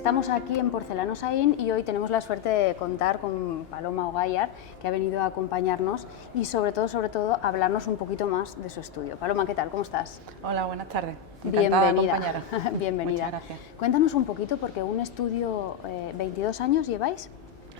Estamos aquí en Porcelanos Aín y hoy tenemos la suerte de contar con Paloma Ogayar, que ha venido a acompañarnos y sobre todo, hablarnos un poquito más de su estudio. Paloma, ¿qué tal? ¿Cómo estás? Hola, buenas tardes. Encantada de acompañaros. Bienvenida. Muchas gracias. Cuéntanos un poquito, porque un estudio, 22 años lleváis.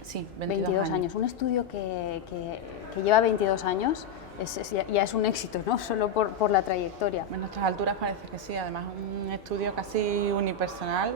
Sí, 22 años. Un estudio que lleva 22 años ya es un éxito, ¿no? Solo por la trayectoria. A nuestras alturas parece que sí, además un estudio casi unipersonal,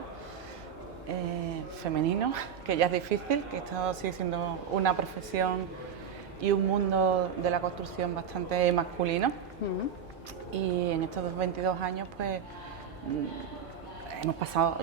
femenino, que ya es difícil, que esto sigue siendo una profesión y un mundo de la construcción bastante masculino. Y en estos 22 años pues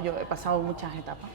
yo he pasado muchas etapas.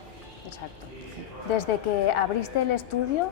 Exacto. Desde que abriste el estudio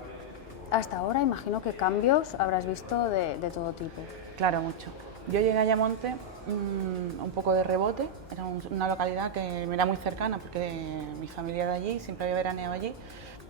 hasta ahora, imagino que cambios habrás visto de todo tipo. Claro, mucho. Yo llegué a Ayamonte un poco de rebote, era una localidad que me era muy cercana porque mi familia de allí, siempre había veraneado allí,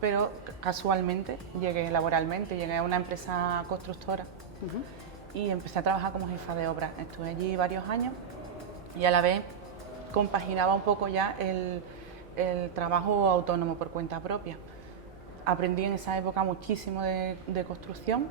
pero casualmente llegué a una empresa constructora y empecé a trabajar como jefa de obra. Estuve allí varios años y a la vez compaginaba un poco ya el trabajo autónomo por cuenta propia. Aprendí en esa época muchísimo de construcción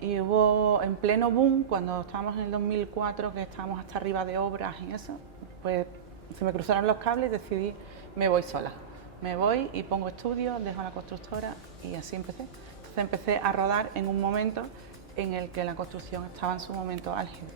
y hubo en pleno boom, cuando estábamos en el 2004, que estábamos hasta arriba de obras y eso, pues se me cruzaron los cables y decidí, me voy sola. Me voy y pongo estudios, dejo la constructora y así empecé. Entonces empecé a rodar en un momento en el que la construcción estaba en su momento álgido.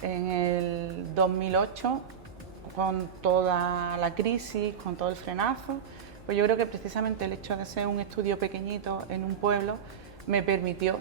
En el 2008, con toda la crisis, con todo el frenazo, pues yo creo que precisamente el hecho de ser un estudio pequeñito en un pueblo me permitió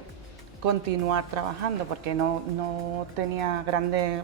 continuar trabajando, porque no tenía grandes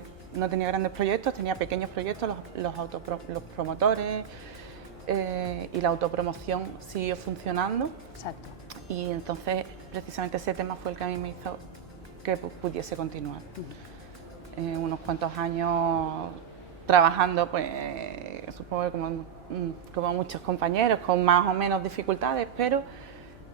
proyectos, tenía pequeños proyectos, los promotores y la autopromoción siguió funcionando. Exacto. Y entonces precisamente ese tema fue el que a mí me hizo que pudiese continuar. Unos cuantos años trabajando, pues supongo que como muchos compañeros, con más o menos dificultades, pero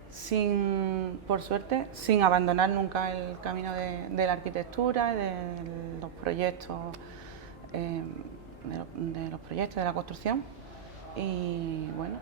sin, por suerte, sin abandonar nunca el camino de la arquitectura, de los proyectos, de la construcción. Y bueno,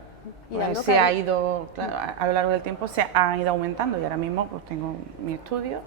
pues se ha ido, claro, a lo largo del tiempo se ha ido aumentando y ahora mismo pues tengo mi estudio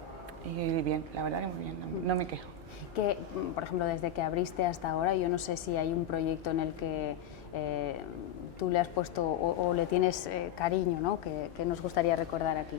y bien, la verdad que muy bien, no me quejo. Que, por ejemplo, desde que abriste hasta ahora, yo no sé si hay un proyecto en el que tú le has puesto o le tienes cariño, ¿no? que nos gustaría recordar aquí.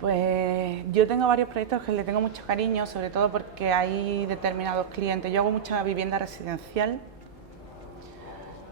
Pues yo tengo varios proyectos que le tengo mucho cariño, sobre todo porque hay determinados clientes. Yo hago mucha vivienda residencial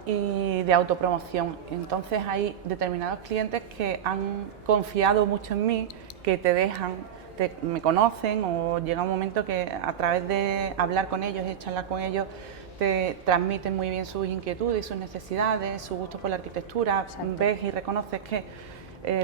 y de autopromoción. Entonces hay determinados clientes que han confiado mucho en mí, que me conocen, o llega un momento que a través de hablar con ellos y charlar con ellos te transmiten muy bien sus inquietudes y sus necesidades, su gusto por la arquitectura. Exacto. Ves y reconoces que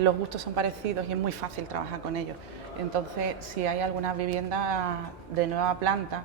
los gustos son parecidos y es muy fácil trabajar con ellos. Entonces, si hay alguna vivienda de nueva planta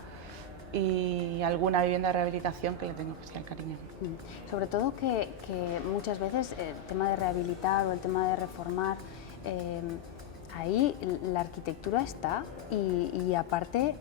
y alguna vivienda de rehabilitación, que le tengo especial cariño. Sobre todo que muchas veces el tema de rehabilitar o el tema de reformar, ahí la arquitectura está y aparte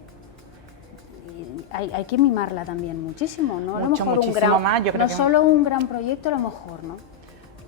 hay que mimarla también muchísimo, ¿no? Muchísimo más. Yo creo que solo un gran proyecto, a lo mejor, ¿no?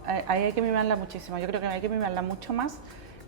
Ahí hay que mimarla muchísimo. Yo creo que hay que mimarla mucho más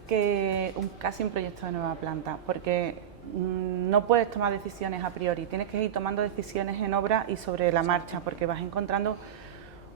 que casi un proyecto de nueva planta, porque no puedes tomar decisiones a priori, tienes que ir tomando decisiones en obra y sobre la marcha, porque vas encontrando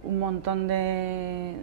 un montón de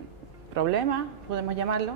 problemas, podemos llamarlo,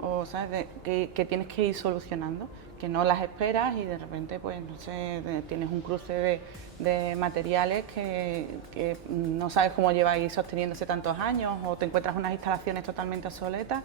o ¿sabes? Que tienes que ir solucionando, que no las esperas y de repente, pues no sé, tienes un cruce de materiales que no sabes cómo lleváis sosteniéndose tantos años, o te encuentras unas instalaciones totalmente obsoletas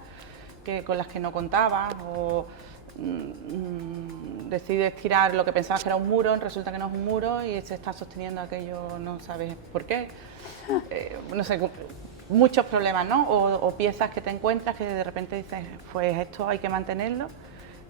con las que no contabas, o decides tirar lo que pensabas que era un muro, resulta que no es un muro y se está sosteniendo aquello, no sabes por qué. No sé, muchos problemas, ¿no? O piezas que te encuentras que de repente dices, pues esto hay que mantenerlo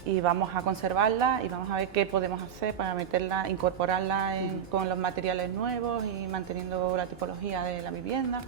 y vamos a conservarla y vamos a ver qué podemos hacer para meterla, incorporarla con los materiales nuevos y manteniendo la tipología de la vivienda.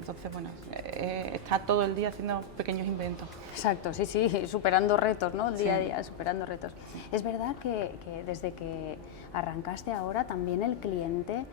Entonces, bueno, está todo el día haciendo pequeños inventos. Exacto, sí, sí, superando retos, ¿no? Día a día, superando retos. Es verdad que desde que arrancaste ahora, también el cliente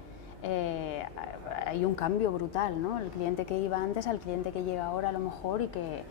hay un cambio brutal, ¿no? El cliente que iba antes al cliente que llega ahora a lo mejor y que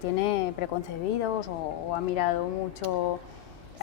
tiene preconcebidos o ha mirado mucho.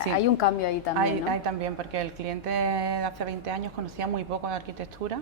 Sí. Hay un cambio ahí también, ¿no? Hay también, porque el cliente de hace 20 años conocía muy poco de arquitectura,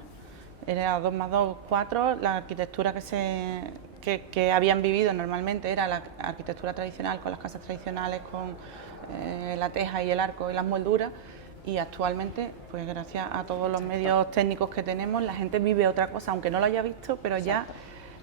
era 2 más 2, 4, la arquitectura que habían vivido normalmente era la arquitectura tradicional, con las casas tradicionales, con la teja y el arco y las molduras, y actualmente, pues gracias a todos los medios técnicos que tenemos, la gente vive otra cosa, aunque no lo haya visto, pero ya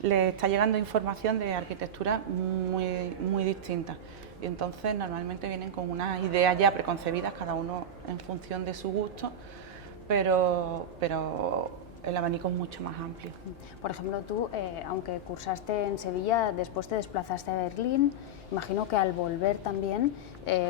le está llegando información de arquitectura muy distinta. Y entonces normalmente vienen con unas ideas ya preconcebidas, cada uno en función de su gusto, pero el abanico es mucho más amplio. Por ejemplo, tú, aunque cursaste en Sevilla, después te desplazaste a Berlín, imagino que al volver también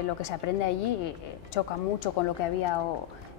lo que se aprende allí choca mucho con lo que había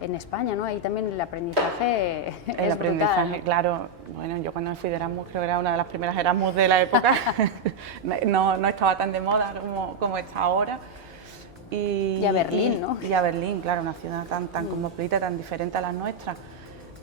en España, ¿no? Ahí también el aprendizaje es brutal, ¿no? Claro. Bueno, yo cuando me fui de Erasmus, creo que era una de las primeras Erasmus de la época, no estaba tan de moda como está ahora. Y a Berlín, ¿no? Y a Berlín, claro, una ciudad tan cosmopolita, tan diferente a las nuestras.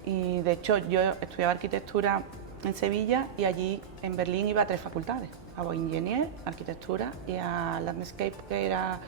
Y de hecho yo estudiaba arquitectura en Sevilla y allí en Berlín iba a 3 facultades, a Bauingenieur, arquitectura, y a Landscape, que era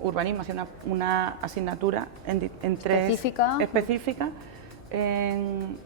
urbanismo, hacía una asignatura en 3 específica de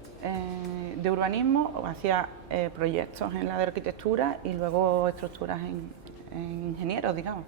urbanismo, hacía proyectos en la de arquitectura y luego estructuras en ingenieros, digamos.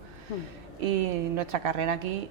Y nuestra carrera aquí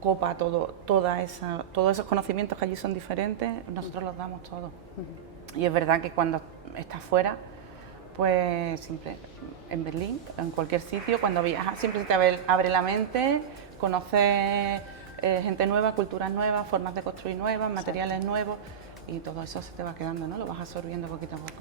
copa todos esos conocimientos que allí son diferentes, nosotros los damos todos. Y es verdad que cuando estás fuera, pues siempre en Berlín, en cualquier sitio, cuando viajas siempre se te abre la mente, conoces gente nueva, culturas nuevas, formas de construir nuevas, materiales nuevos, y todo eso se te va quedando, ¿no? Lo vas absorbiendo poquito a poco.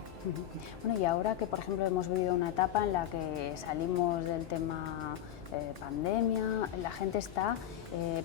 Bueno, y ahora que por ejemplo hemos vivido una etapa en la que salimos del tema pandemia, la gente está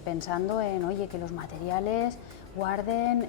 pensando en, oye, que los materiales guarden,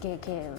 que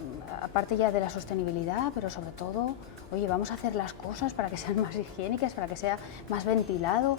aparte ya de la sostenibilidad, pero sobre todo, oye, vamos a hacer las cosas para que sean más higiénicas, para que sea más ventilado.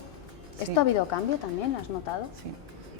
Sí. ¿Esto ha habido cambio también? ¿Has notado?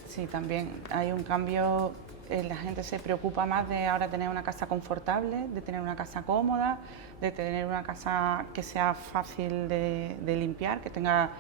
Sí, también hay un cambio. La gente se preocupa más de ahora tener una casa confortable, de tener una casa cómoda, de tener una casa que sea fácil de limpiar, que tenga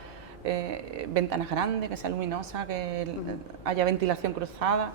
ventanas grandes, que sea luminosa, que haya ventilación cruzada,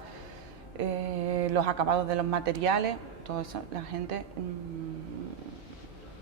los acabados de los materiales, todo eso, la gente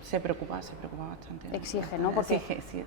se preocupa bastante, ¿no? Exige, ¿no? Porque exige, sí.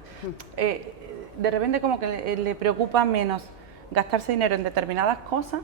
De repente como que le preocupa menos gastarse dinero en determinadas cosas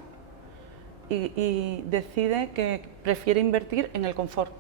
y decide que prefiere invertir en el confort.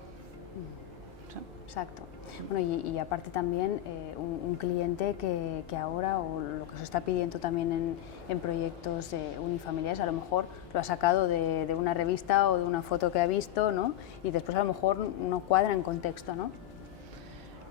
Exacto. Bueno, y aparte también un cliente que ahora, o lo que se está pidiendo también en proyectos unifamiliares, a lo mejor lo ha sacado de una revista o de una foto que ha visto, ¿no? Y después a lo mejor no cuadra en contexto, ¿no?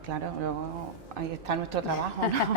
Claro, luego ahí está nuestro trabajo, ¿no?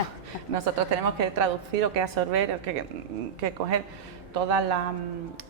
Nosotros tenemos que traducir o que absorber, o que coger todas las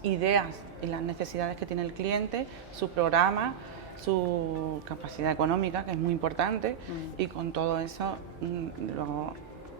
ideas y las necesidades que tiene el cliente, su programa, su capacidad económica, que es muy importante, y con todo eso luego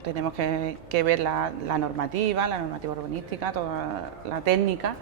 tenemos que ver la normativa urbanística, toda la técnica,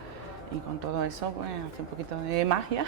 y con todo eso pues hacer un poquito de magia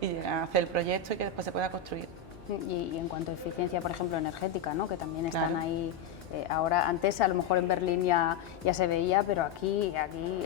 y llegar a hacer el proyecto y que después se pueda construir. Y en cuanto a eficiencia, por ejemplo, energética, ¿no? Que también están Claro. ahí. Ahora, antes a lo mejor en Berlín ya se veía, pero aquí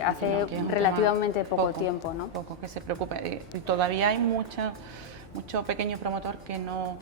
hace Aquí es un relativamente tema poco tiempo, ¿no? Poco que se preocupe. Y todavía hay mucho pequeño promotor que no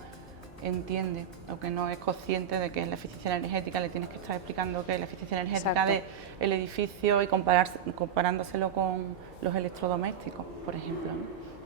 entiende o que no es consciente de que es la eficiencia energética. Le tienes que estar explicando que es la eficiencia energética del edificio y comparándoselo con los electrodomésticos, por ejemplo, ¿no?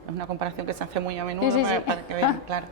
Es una comparación que se hace muy a menudo para que vean, claro.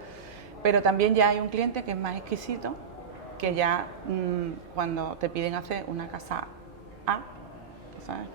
Pero también ya hay un cliente que es más exquisito, que ya cuando te piden hacer una casa A, ¿sabes?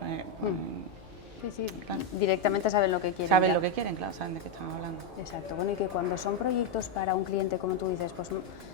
Sí, claro. Directamente saben lo que quieren. Saben ya. lo que quieren, claro, saben de qué están hablando. Exacto. Bueno, y que cuando son proyectos para un cliente, como tú dices, pues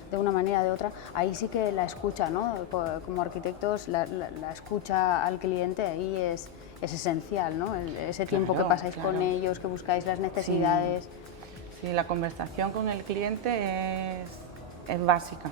de una manera o de otra, ahí sí que la escucha, ¿no? Como arquitectos, la escucha al cliente ahí es esencial, ¿no? Ese tiempo que pasáis con ellos, que buscáis las necesidades. Sí, la conversación con el cliente es básica,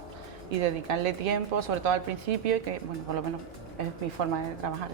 y dedicarle tiempo, sobre todo al principio, y que, bueno, por lo menos es mi forma de trabajar,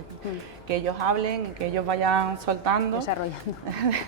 que ellos hablen, que ellos vayan soltando, desarrollando,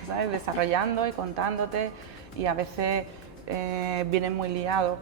¿sabes? Desarrollando y contándote, y a veces vienen muy liados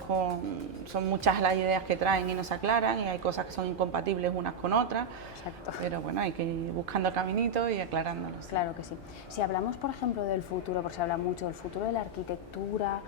son muchas las ideas que traen y no se aclaran, y hay cosas que son incompatibles unas con otras. Exacto. Pero bueno, hay que ir buscando el caminito y aclarándolos. Claro que sí. Si hablamos, por ejemplo, del futuro, porque se habla mucho del futuro de la arquitectura,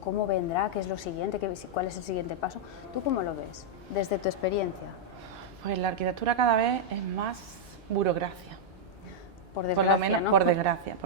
cómo vendrá, qué es lo siguiente, cuál es el siguiente paso, ¿tú cómo lo ves desde tu experiencia? Pues la arquitectura cada vez es más burocracia. Por desgracia, por lo menos, ¿no? por desgracia.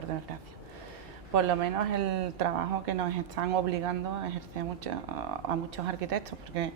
Por lo menos el trabajo que nos están obligando a ejercer a muchos arquitectos, porque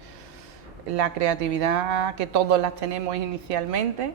la creatividad que todos las tenemos inicialmente,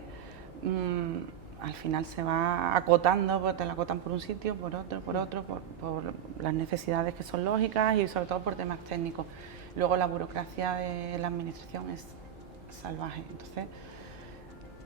al final se va acotando, pues te la acotan por un sitio, por otro, por las necesidades que son lógicas y sobre todo por temas técnicos. Luego la burocracia de la administración es salvaje. Entonces,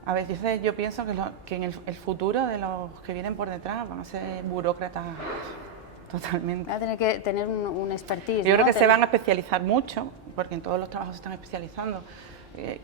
a veces yo pienso que en el futuro de los que vienen por detrás van a ser burócratas totalmente. Va a tener que tener un expertise. Yo ¿no? creo que se van a especializar mucho, porque en todos los trabajos se están especializando,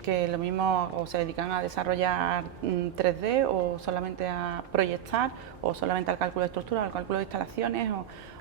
que lo mismo o se dedican a desarrollar 3D o solamente a proyectar, o solamente al cálculo de estructura, al cálculo de instalaciones,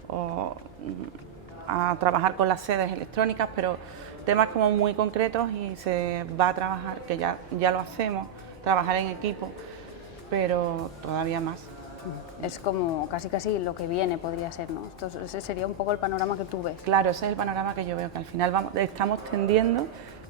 o a trabajar con las sedes electrónicas, pero temas como muy concretos, y se va a trabajar, que ya lo hacemos, trabajar en equipo, pero todavía más. Es como casi lo que viene podría ser, ¿no? Ese sería un poco el panorama que tú ves. Claro, ese es el panorama que yo veo, que al final estamos tendiendo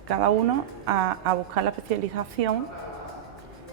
cada uno a buscar la especialización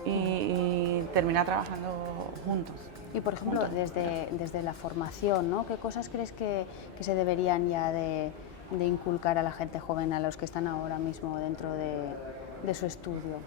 y terminar trabajando juntos. Y por ejemplo, desde la formación, ¿no? ¿Qué cosas crees que se deberían ya de inculcar a la gente joven, a los que están ahora mismo dentro de su estudio?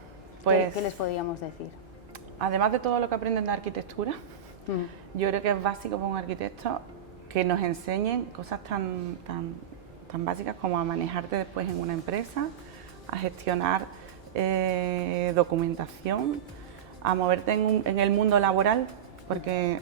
Pues, ¿Qué les podríamos decir? Además de todo lo que aprenden de arquitectura, yo creo que es básico para un arquitecto que nos enseñen cosas tan básicas como a manejarte después en una empresa, a gestionar documentación, a moverte en el mundo laboral, porque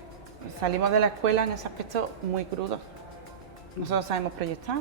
salimos de la escuela en ese aspecto muy crudos. Nosotros sabemos proyectar,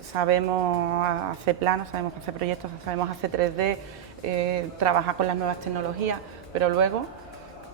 sabemos hacer planos, sabemos hacer proyectos, sabemos hacer 3D, trabajar con las nuevas tecnologías, pero luego,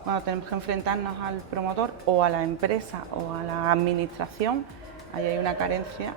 cuando tenemos que enfrentarnos al promotor o a la empresa o a la administración, ahí hay una carencia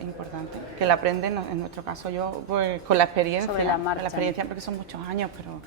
importante, que la aprenden, en nuestro caso yo, pues con la experiencia. Sobre la marcha. La experiencia, porque son muchos años, pero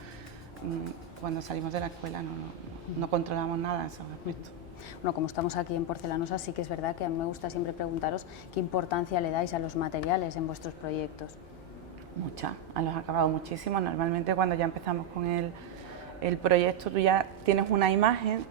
cuando salimos de la escuela no controlamos nada de esos aspectos. Bueno, como estamos aquí en Porcelanosa, sí que es verdad que a mí me gusta siempre preguntaros qué importancia le dais a los materiales en vuestros proyectos. Mucha, a los acabados muchísimo. Normalmente cuando ya empezamos con el proyecto, tú ya tienes una imagen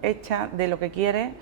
hecha de lo que quieres,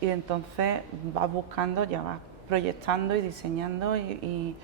y entonces vas buscando, ya vas proyectando y diseñando y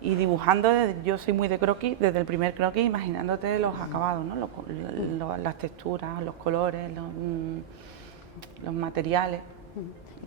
dibujando. Yo soy muy de croquis, desde el primer croquis, imaginándote los acabados, ¿no? Las texturas, los colores, los materiales.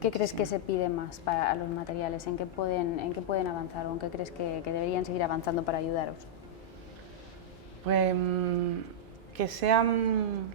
¿Qué crees que se pide más para los materiales? ¿En qué pueden avanzar o en qué crees que deberían seguir avanzando para ayudaros? Pues que sean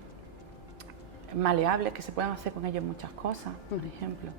maleables, que se puedan hacer con ellos muchas cosas, por ejemplo.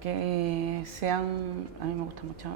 Que sean, a mí me gusta mucho,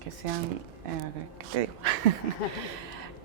que sean, ¿qué te digo?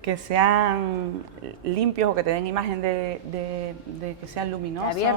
Que sean limpios, o que te den imagen de que sean luminosos, de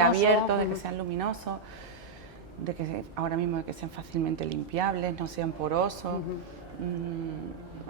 abierto, de que sean luminosos, de que ahora mismo de que sean fácilmente limpiables, no sean porosos.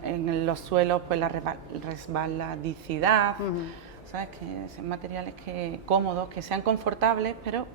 En los suelos, pues la resbaladicidad, ¿sabes? Que sean materiales cómodos, que sean confortables, pero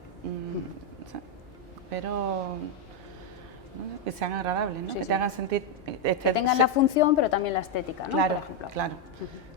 que sean agradables, ¿no? Sí, que sí. te hagan sentir... que tengan la función, pero también la estética, ¿no? Claro, por ejemplo. claro.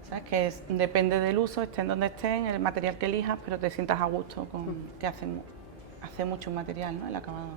¿Sabes? Que depende del uso, estén donde estén, el material que elijas, pero te sientas a gusto con que hace mucho material, ¿no? El acabado.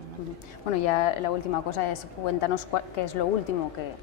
Bueno, ya la última cosa es, cuéntanos qué es lo último que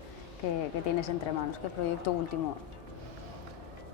tienes entre manos, qué proyecto último.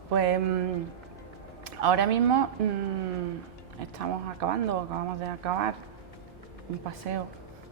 Pues ahora mismo acabamos de acabar un paseo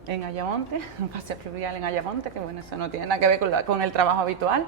en Ayamonte, un paseo fluvial en Ayamonte, que bueno, eso no tiene nada que ver con el trabajo habitual,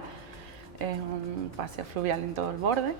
es un paseo fluvial en todo el borde.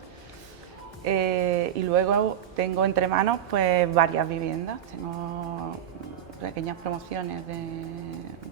Y luego tengo entre manos pues varias viviendas, tengo pequeñas promociones de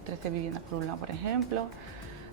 13 viviendas por un lado, por ejemplo,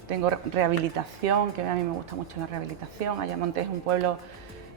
Tengo rehabilitación, que a mí me gusta mucho la rehabilitación. Ayamonte es un pueblo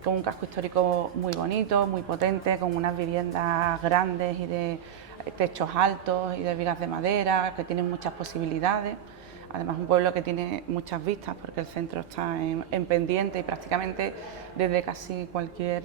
con un casco histórico muy bonito, muy potente, con unas viviendas grandes y de techos altos y de vigas de madera, que tienen muchas posibilidades. Además, un pueblo que tiene muchas vistas porque el centro está en pendiente y prácticamente desde casi cualquier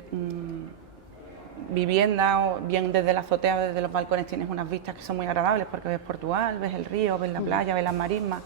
vivienda, o bien desde la azotea o desde los balcones, tienes unas vistas que son muy agradables porque ves Portugal, ves el río, ves la playa, ves las marismas.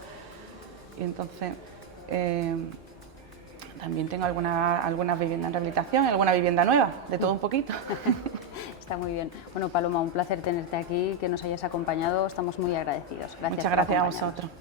Y entonces también tengo algunas viviendas en rehabilitación y alguna vivienda nueva, de todo un poquito. Está muy bien. Bueno, Paloma, un placer tenerte aquí, que nos hayas acompañado, estamos muy agradecidos. Gracias. Muchas gracias a vosotros.